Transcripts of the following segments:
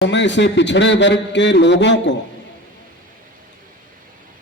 समय से पिछड़े वर्ग के लोगों को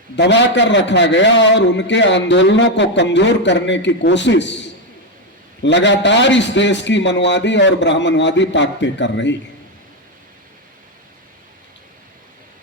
दबा कर रखा गया और उनके आंदोलनों को कमजोर करने की कोशिश लगातार इस देश की मनवादी और ब्राह्मणवादी ताकतें कर रही है।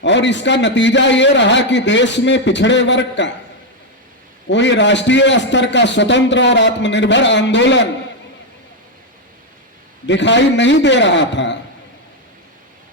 और इसका नतीजा ये रहा कि देश में पिछड़े वर्ग का कोई राष्ट्रीय स्तर का स्वतंत्र और आत्मनिर्भर आंदोलन दिखाई नहीं दे रहा था।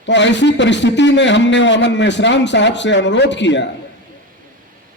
तो ऐसी परिस्थिति में हमने वामन मेश्राम साहब से अनुरोध किया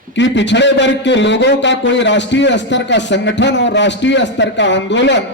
कि पिछड़े वर्ग के लोगों का कोई राष्ट्रीय स्तर का संगठन और राष्ट्रीय स्तर का आंदोलन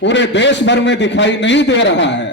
पूरे देश भर में दिखाई नहीं दे रहा है।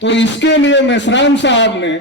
तो इसके लिए मेश्राम साहब ने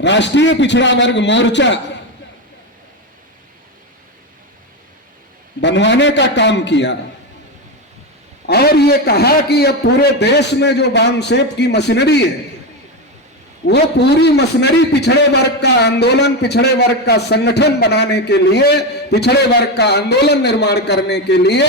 राष्ट्रीय पिछड़ा वर्ग मोर्चा बनवाने का काम किया और ये कहा कि अब पूरे देश में जो बामसेफ की मशीनरी है वो पूरी मशीनरी पिछड़े वर्ग का आंदोलन, पिछड़े वर्ग का संगठन बनाने के लिए, पिछड़े वर्ग का आंदोलन निर्माण करने के लिए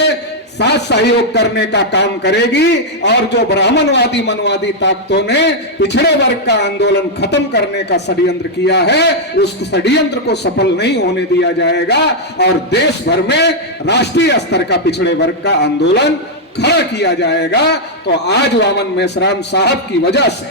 साथ सहयोग करने का काम करेगी। और जो ब्राह्मणवादी मनवादी ताकतों ने पिछड़े वर्ग का आंदोलन खत्म करने का षड्यंत्र किया है, उस षड्यंत्र को सफल नहीं होने दिया जाएगा और देश भर में राष्ट्रीय स्तर का पिछड़े वर्ग का आंदोलन खड़ा किया जाएगा। तो आज वामन मेश्राम साहब की वजह से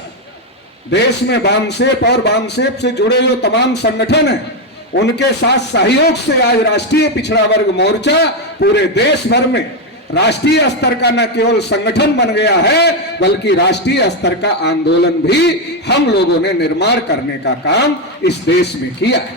देश में बामसेफ और बामसेफ से जुड़े जो तमाम संगठन हैं, उनके साथ सहयोग से आज राष्ट्रीय पिछड़ा वर्ग मोर्चा पूरे देश भर में राष्ट्रीय स्तर का न केवल संगठन बन गया है बल्कि राष्ट्रीय स्तर का आंदोलन भी हम लोगों ने निर्माण करने का काम इस देश में किया है।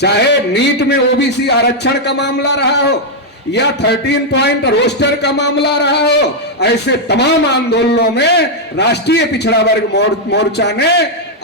चाहे नीट में ओबीसी आरक्षण का मामला रहा हो या 13 पॉइंट रोस्टर का मामला रहा हो, ऐसे तमाम आंदोलनों में राष्ट्रीय पिछड़ा वर्ग मोर्चा ने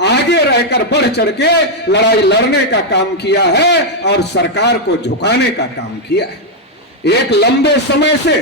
आगे रहकर बढ़ चढ़ के लड़ाई लड़ने का काम किया है और सरकार को झुकाने का काम किया है। एक लंबे समय से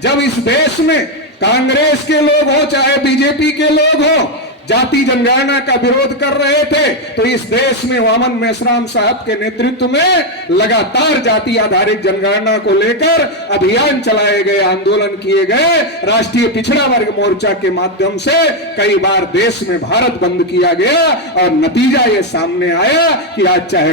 जब इस देश में कांग्रेस के लोग हो चाहे बीजेपी के लोग हो जाति जनगणना का विरोध कर रहे थे, तो इस देश में वामन मेश्राम साहब के नेतृत्व में लगातार जाति आधारित जनगणना को लेकर अभियान चलाए गए, आंदोलन किए गए। राष्ट्रीय पिछड़ा वर्ग मोर्चा के माध्यम से कई बार देश में भारत बंद किया गया और नतीजा ये सामने आया कि आज चाहे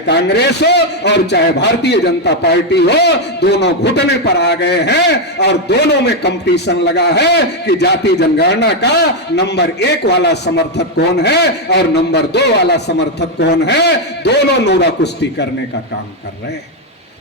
कांग्रेस हो और चाहे भारतीय जनता पार्टी हो, दोनों घुटने पर आ गए हैं और दोनों में कंपटीशन लगा है कि जाति जनगणना का नंबर 1 वाला समर्थक कौन है और नंबर 2 वाला समर्थक कौन है। दोनों नोरा कुश्ती करने का काम कर रहे हैं।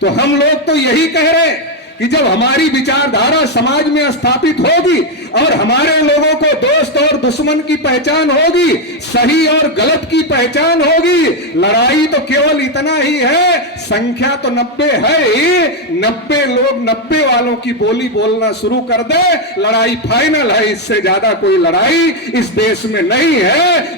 तो हम लोग तो यही कह रहे हैं कि जब हमारी विचारधारा समाज में स्थापित होगी और हमारे लोगों को दोस्त और दुश्मन की पहचान होगी, सही और गलत की पहचान होगी, लड़ाई तो केवल इतना ही है, संख्या तो 90 है ही, 90 लोग 90 वालों की बोली बोलना शुरू कर दे, लड़ाई फाइनल है। इससे ज्यादा कोई लड़ाई इस देश में नहीं है।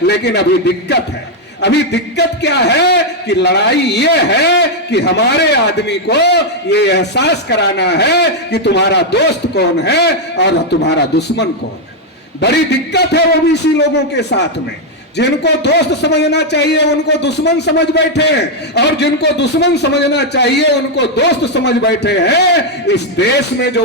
लेकिन अभी दिक्कत है, अभी दिक्कत क्या है कि लड़ाई ये है कि हमारे आदमी को ये एहसास कराना है कि तुम्हारा दोस्त कौन है और तुम्हारा दुश्मन कौन है। बड़ी दिक्कत है ओबीसी लोगों के साथ में, जिनको दोस्त समझना चाहिए उनको दुश्मन समझ बैठे हैं और जिनको दुश्मन समझना चाहिए उनको दोस्त समझ बैठे हैं। इस देश में जो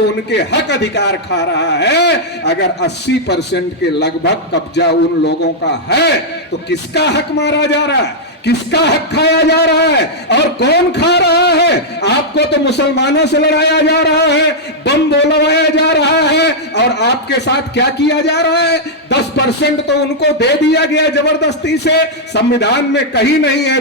उनके हक अधिकार खा रहा है, अगर 80% के लगभग कब्जा उन लोगों का है तो किसका हक मारा जा रहा है, किसका हक खाया जा रहा है और कौन खा रहा है? आपको तो मुसलमानों से लड़ाया जा रहा है, बम बोलवाया जा रहा है और आपके साथ क्या किया जा रहा है? 10% तो उनको दे दिया गया जबरदस्ती से, संविधान में कहीं नहीं है,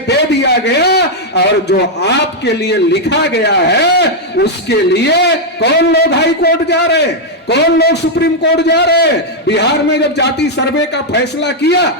दे दिया गया। और जो आपके लिए लिखा गया है उसके लिए कौन लोग हाई कोर्ट जा रहे हैं, कौन लोग सुप्रीम कोर्ट जा रहे हैं? बिहार में जब जाति सर्वे का फैसला किया,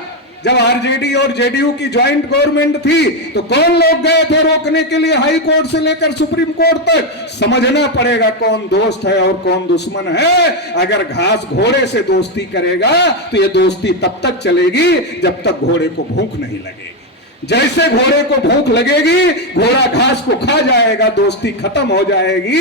जब आरजेडी और जेडीयू की ज्वाइंट गवर्नमेंट थी, तो कौन लोग गए थे रोकने के लिए हाई कोर्ट से लेकर सुप्रीम कोर्ट तक? समझना पड़ेगा कौन दोस्त है और कौन दुश्मन है। अगर घास घोड़े से दोस्ती करेगा तो ये दोस्ती तब तक चलेगी जब तक घोड़े को भूख नहीं लगेगी। जैसे घोड़े को भूख लगेगी घोड़ा घास को खा जाएगा, दोस्ती खत्म हो जाएगी।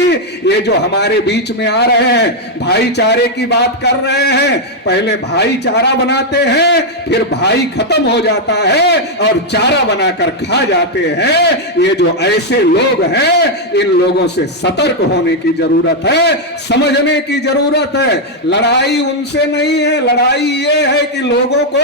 ये जो हमारे बीच में आ रहे हैं, भाईचारे की बात कर रहे हैं, पहले भाईचारा बनाते हैं, फिर भाई खत्म हो जाता है और चारा बनाकर खा जाते हैं। ये जो ऐसे लोग हैं, इन लोगों से सतर्क होने की जरूरत है, समझने की जरूरत है। लड़ाई उनसे नहीं है, लड़ाई ये है कि लोगों को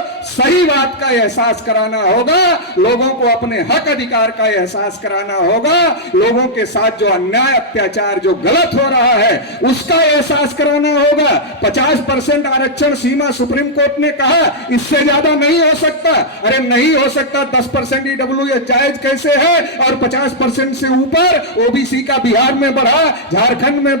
सही बात का एहसास कराना होगा, लोगों को अपने हक अधिकार का एहसास कराना होगा, लोगों के साथ जो अन्याय अत्याचार जो गलत हो रहा है उसका एहसास कराना होगा। 50% आरक्षण सीमा सुप्रीम कोर्ट ने कहा, इससे ज्यादा नहीं हो सकता। अरे नहीं हो सकता, 10% ईडब्ल्यूएस जायज कैसे है? और 50% से ऊपर ओबीसी का बिहार में बढ़ा, झारखंड में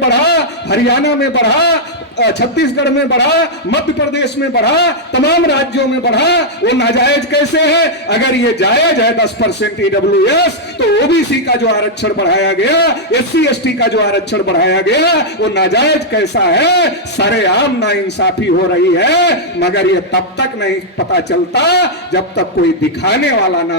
बढ़ा, हरियाणा में बढ़ा, छत्तीसगढ़ में बढ़ा, मध्य प्रदेश में बढ़ा, तमाम राज्यों में बढ़ा, वो नाजायज कैसे है? अगर ये जायज है 10% ईडब्ल्यूएस, तो ओबीसी का जो आरक्षण बढ़ाया गया, एससी एसटी का जो आरक्षण बढ़ाया गया, वो नाजायज कैसा है? सरेआम नाइंसाफी हो रही है। मगर ये तब तक नहीं पता चलता जब तक कोई दिखाने वाला ना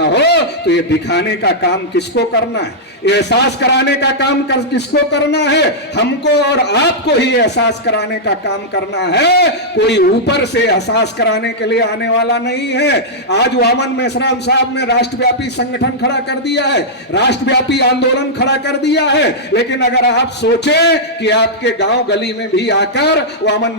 हो। तो ये दिखाने का काम किसको करना है? एहसास कराने का काम किसको करना है? हमको और आपको ही एहसास कराने का काम करना है। कोई ऊपर से एहसास कराने के लिए आने वाला नहीं है। आज वामन मेश्राम साहब ने राष्ट्रव्यापी संगठन खड़ा कर दिया है, राष्ट्रव्यापी आंदोलन खड़ा कर दिया है। लेकिन अगर आप सोचें कि आपके गांव गली में भी आकर वामन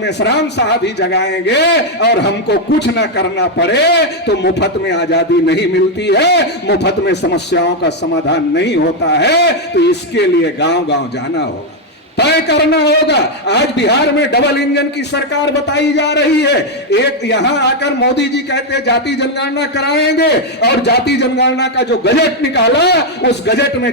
मेश्राम साहब ही जगाएंगे और हमको कुछ ना करना पड़े, तो मुफ्त में आजादी नहीं मिलती है, मुफ्त में समस्याओं का समाधान नहीं होता है। तो इसके लिए गांव गांव जाना होगा, तय करना होगा। आज बिहार में डबल इंजन की सरकार बताई जा रही है। एक यहां आकर मोदी जी कहते हैं जाति जनगणना कराएंगे, और जाति जनगणना का जो गजट निकाला, उस गजट में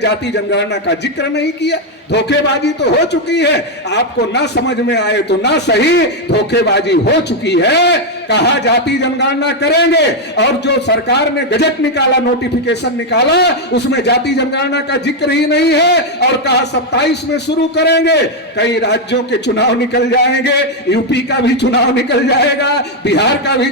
जाति जनगणना का जिक्र नहीं किया। धोखेबाजी तो हो चुकी है, आपको ना समझ में आए तो ना सही, धोखेबाजी हो चुकी है। कहा जाति जनगणना करेंगे, और जो सरकार ने गजट निकाला, नोटिफिकेशन निकाला, उसमें जाति जनगणना का जिक्र ही नहीं है। और कहा 27 में शुरू करेंगे। कई राज्यों के चुनाव निकल जाएंगे, यूपी का भी चुनाव निकल जाएगा, बिहार का भी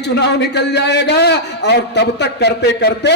चुनाव निकल जाएगा, और तब तक करते करते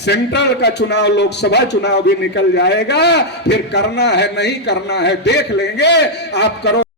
सेंट्रल का चुनाव, लोकसभा चुनाव भी निकल जाएगा। फिर करना है नहीं करना है देख लेंगे। आप करो।